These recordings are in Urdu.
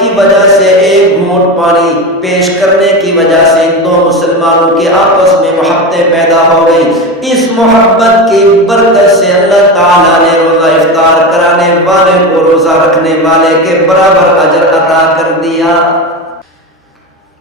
کی وجہ سے، ایک گھونٹ پانی پیش کرنے کی وجہ سے ان دو مسلمانوں کے آپس میں محبتیں پیدا ہو گئی۔ اس محبت کی برکت سے اللہ تعالیٰ نے روزہ افطار کرانے والے کو روزہ رکھنے والے کے برابر اجر عطا کر دیا۔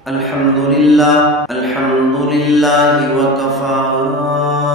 الحمدللہ وکفی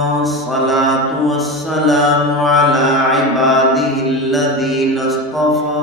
والصلاة والسلام علی عباده الذین اصطفی،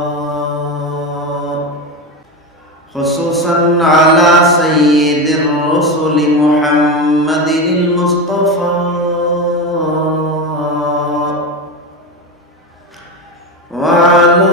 خصوصاً علی سید الرسل محمد المصطفى وعلى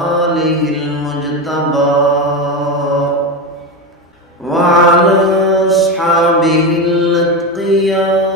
آلہ المجتبى وعلى أصحابه الأتقياء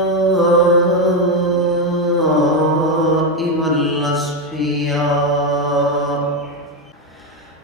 والأصفياء،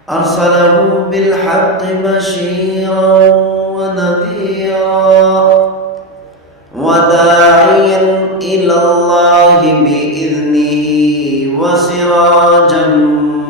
أرسله بالحق بشيرا ونذيرا وداعيا إلى الله بإذنه وسراجا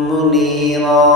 منيرا،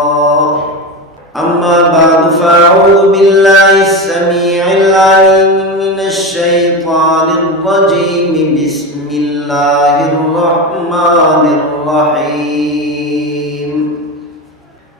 أما بعد فأعوذ بالله السميع العليم من الشيطان الرجيم، بسم الله الرحمن الرحيم،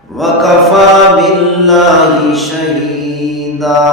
وكفى بالله شهيدا،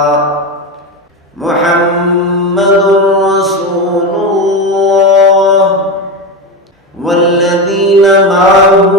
محمد رسول الله والذين معه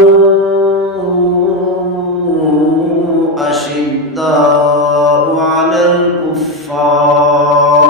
أشداء على الكفار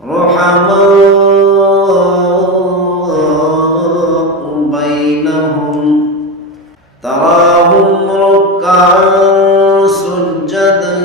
رحماء بينهم، تراهم ركعا سجدا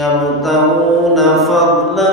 يبتغون فضلا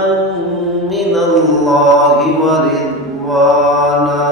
من الله ورضوانا،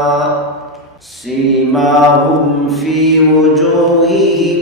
سيماهم في وجوههم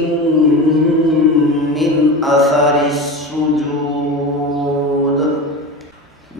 من أثر السجود،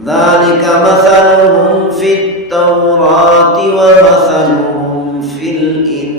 ذلك مثلهم في التوراة ومثلهم في الإنجيل،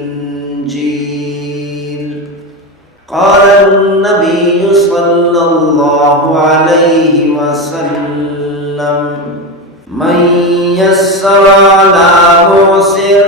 قال النبي صلى الله عليه وسلم، من يسر على معسر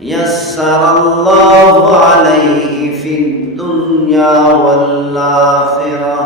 يسر الله عليه في الدنيا والآخرة،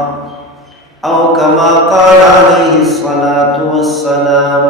أو كما قال عليه الصلاة والسلام،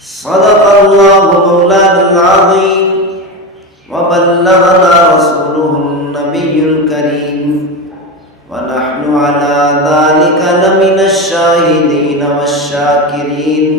صدق الله مولانا العظيم وبلغنا رسوله النبي الكريم، ونحن على ذلك لمن الشاهدين والشاكرين،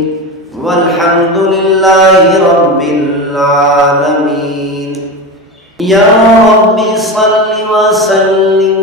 والحمد لله رب العالمين۔ يا رب صل وسلم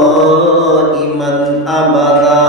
دائما أبدا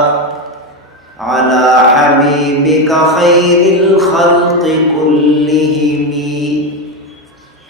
على حبيبك خير الخلق كلهم،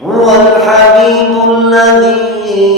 هو الحبيب الذي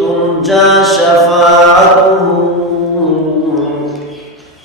ترجى شفاعته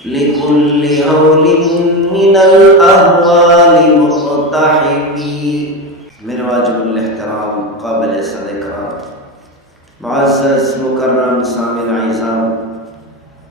لكل هول من الأهوال مقتحم۔ میرے واجب الاحترام، قابل صد اکرام، معزز مکرم سامعین اعزام،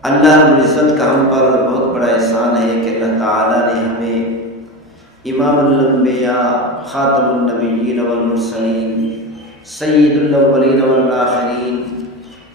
اللہ رب العزت کا ہم پر بہت بڑا احسان ہے کہ اللہ تعالیٰ نے ہمیں امام الانبیاء، خاتم النبیین والمرسلین، سید الاولین والآخرین،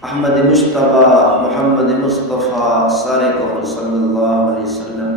احمد مجتبی محمد مصطفیٰ صادق صلی اللہ علیہ وسلم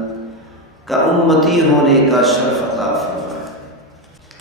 کا امتی ہونے کا شرف عطا فرمائے۔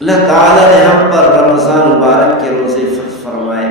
اللہ تعالیٰ نے ہم پر رمضان مبارک کے روزے فرض فرمائے۔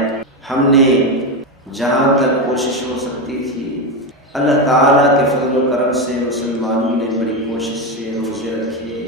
ہم نے جہاں تک کوشش ہو سکتی تھی، اللہ تعالیٰ کے فضل و کرم سے مسلمانوں نے بڑی کوشش سے روزے رکھے،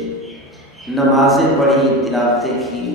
نمازیں پڑھی، تلاوتیں کی،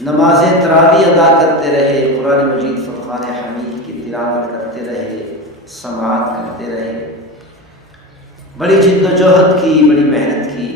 نماز تراویح ادا کرتے رہے، قرآن مجید فرقان حمید کی تلاوت کرتے رہے، سماعت کرتے رہے، بڑی جد و جہد کی، بڑی محنت کی۔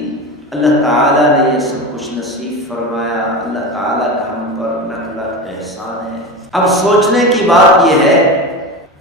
اللہ تعالیٰ نے یہ سب کچھ نصیب فرمایا۔ اللہ تعالیٰ کا ہم پر لاکھ لاکھ احسان ہے۔ اب سوچنے کی بات یہ ہے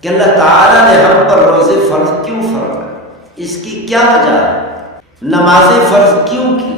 کہ اللہ تعالیٰ نے ہم پر روزے فرض کیوں فرمائے، اس کی کیا وجہ ہے؟ نمازیں فرض کیوں کی؟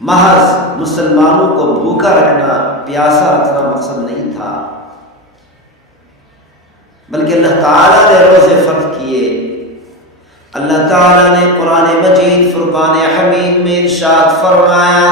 محض مسلمانوں کو بھوکا رکھنا، پیاسا رکھنا مقصد نہیں تھا، بلکہ اللہ تعالیٰ نے روزے فرض کیے۔ اللہ تعالیٰ نے قرآن مجید فرقان حمید میں ارشاد فرمایا،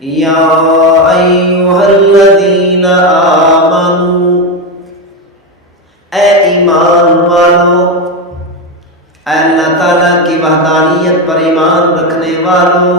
یا ایھا الذین آمنوا، اے ایمان والو، اے اللہ تعالیٰ کی وحدانیت پر ایمان رکھنے والو،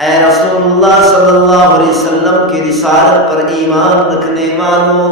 اے رسول اللہ صلی اللہ علیہ وسلم کی رسالت پر ایمان رکھنے والو،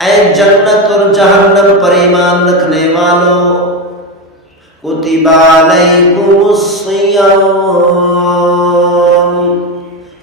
اے جنت اور جہنم پر ایمان رکھنے والو، کتب علیکم الصیام،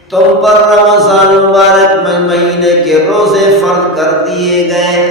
تم پر رمضان مبارک مہینے کے روزے فرض کر دیے گئے۔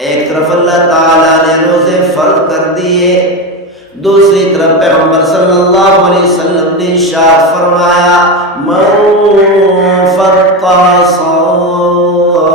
ایک طرف اللہ تعالیٰ نے روزے فرض کر دیے، دوسری طرف پیغمبر صلی اللہ علیہ وسلم نے ارشاد فرمایا، من فطر صائما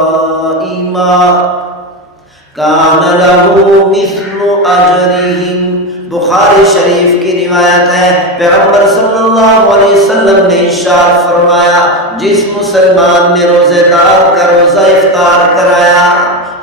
کان لہ مثل اجرہم۔ بخاری شریف کی روایت ہے، پیغمبر صلی اللہ علیہ وسلم نے ارشاد فرمایا، جس مسلمان نے روزے دار کا روزہ افطار کرایا،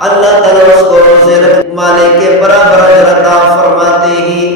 اللہ تعالیٰ اس کو روزے رکھنے والے کے برابر اجر عطا فرماتے ہیں۔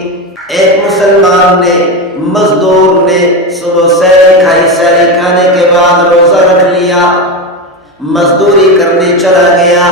ایک مسلمان نے، مزدور نے صبح سحری کھائی، سحری کھانے کے بعد روزہ رکھ لیا، مزدوری کرنے چلا گیا،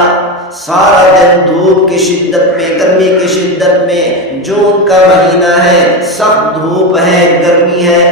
سارا دن دھوپ کی شدت میں، گرمی کی شدت میں، جون کا مہینہ ہے، سخت دھوپ ہے، گرمی ہے،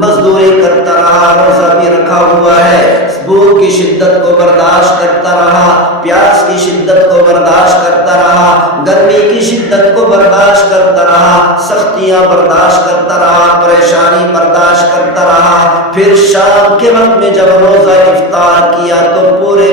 مزدوری کرتا رہا، روزہ بھی رکھا ہوا ہے، بھوک کی شدت کو برداشت کرتا رہا، پیاس کی شدت کو برداشت کرتا رہا، گرمی کی شدت کو برداشت کرتا رہا، سختیاں برداشت کرتا رہا، پریشانی برداشت کرتا رہا۔ پھر شام کے وقت میں جب روزہ افطار کیا تو پورے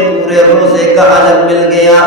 روزے کا اجر مل گیا۔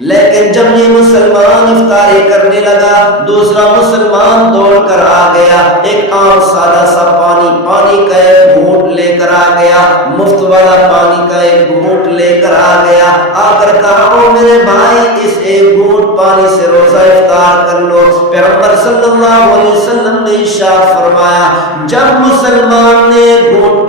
لیکن جب یہ مسلمان افطاری کرنے لگا، دوسرا مسلمان دوڑ کر آ گیا، ایک عام سادہ سا پانی کا ایک گھونٹ لے کر آ گیا، مفت والا پانی کا ایک گھونٹ لے کر آ گیا، آ کر کہا، او میرے بھائی، اس ایک گھونٹ پانی سے روزہ افطار کر لو۔ پیغمبر صلی اللہ علیہ وسلم نے ارشاد فرمایا، جب مسلمان نے ایک گھونٹ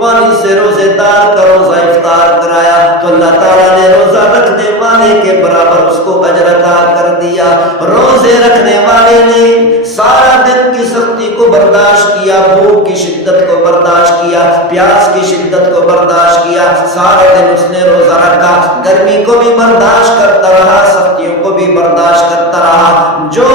پانی سے روزے دار کا روزہ افطار کرایا تو اللہ تعالیٰ نے روزہ رکھنے والے کے برابر اس کو اجر عطا کر دیا۔ روزے رکھنے والے نے سارا دن کی سختی کو برداشت کیا، بھوک کی شدت کو برداشت کیا، پیاس کی شدت کو برداشت کیا، سارا دن اس نے روزہ رکھا، گرمی کو بھی برداشت کرتا رہا، سختیوں کو بھی برداشت کرتا رہا، جو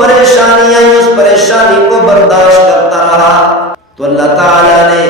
پریشانی آئی اس پریشانی کو برداشت کرتا رہا۔ تو اللہ تعالیٰ نے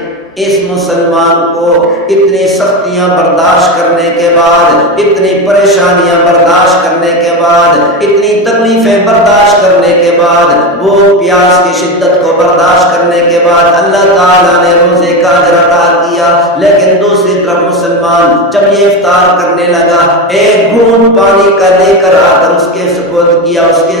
اس مسلمان کو اتنی سختیاں برداشت کرنے کے بعد، اتنی پریشانیاں برداشت کرنے کے بعد، اتنی تکلیفیں برداشت کرنے کے بعد، بھوک پیاس کی شدت کو برداشت کرنے کے بعد اللہ تعالیٰ نے روزے کا اجر عطا کیا۔ لیکن دوسری طرف مسلمان جب یہ افطار کرنے لگا، ایک گھونٹ پانی کا لے کر آ کر اس کے سپرد کیا، اس کے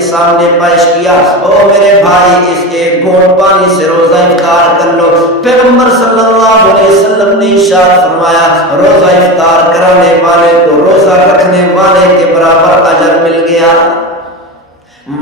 سامنے پیش کیا، او میرے بھائی، اس ایک گھونٹ پانی سے روزہ افطار کر لو۔ پیغمبر صلی اللہ علیہ وسلم نے ارشاد فرمایا، روزہ افطار کرانے والے کو روزہ رکھنے والے کے برابر اجر مل گیا۔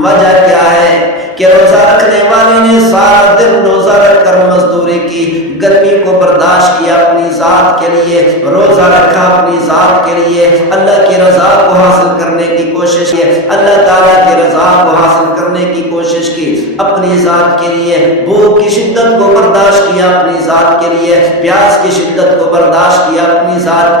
وجہ کیا ہے کہ روزہ رکھنے والے نے سارا دن روزہ رکھ کر مزدوری کی، گرمی کو برداشت کیا، اپنی ذات کے لیے روزہ رکھا، اپنی ذات کے لیے اللہ کی رضا کو حاصل کرنے کی کوشش کی، اللہ تعالیٰ کی رضا کو حاصل کرنے کی کوشش کی، اپنی ذات کے لیے بھوک کی شدت کو برداشت کیا، اپنی ذات کے لیے پیاس کی شدت کو برداشت کیا، اپنی ذات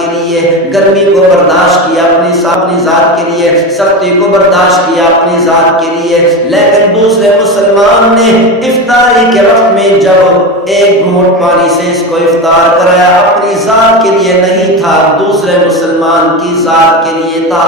کے لیے گرمی کو برداشت کیا، اپنی ذات کے لیے سختی کو برداشت کیا، اپنی ذات کے لیے۔ لیکن دوسرے مسلمان نے افطاری کے وقت میں جب ایک گھونٹ پانی سے اس کو افطار کرایا، اپنی ذات کے لیے نہیں تھا، دوسرے مسلمان کی ذات کے لیے تھا۔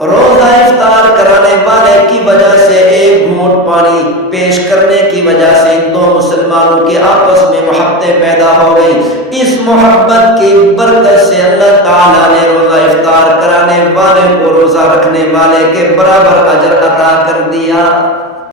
روزہ افطار کرانے والے کی وجہ سے، ایک گھونٹ پانی پیش کرنے کی وجہ سے دو مسلمانوں کے آپس میں محبتیں پیدا ہو گئی۔ اس محبت کی برکت سے اللہ تعالیٰ نے روزہ افطار کرانے والے کو روزہ رکھنے والے کے برابر اجر عطا کر دیا۔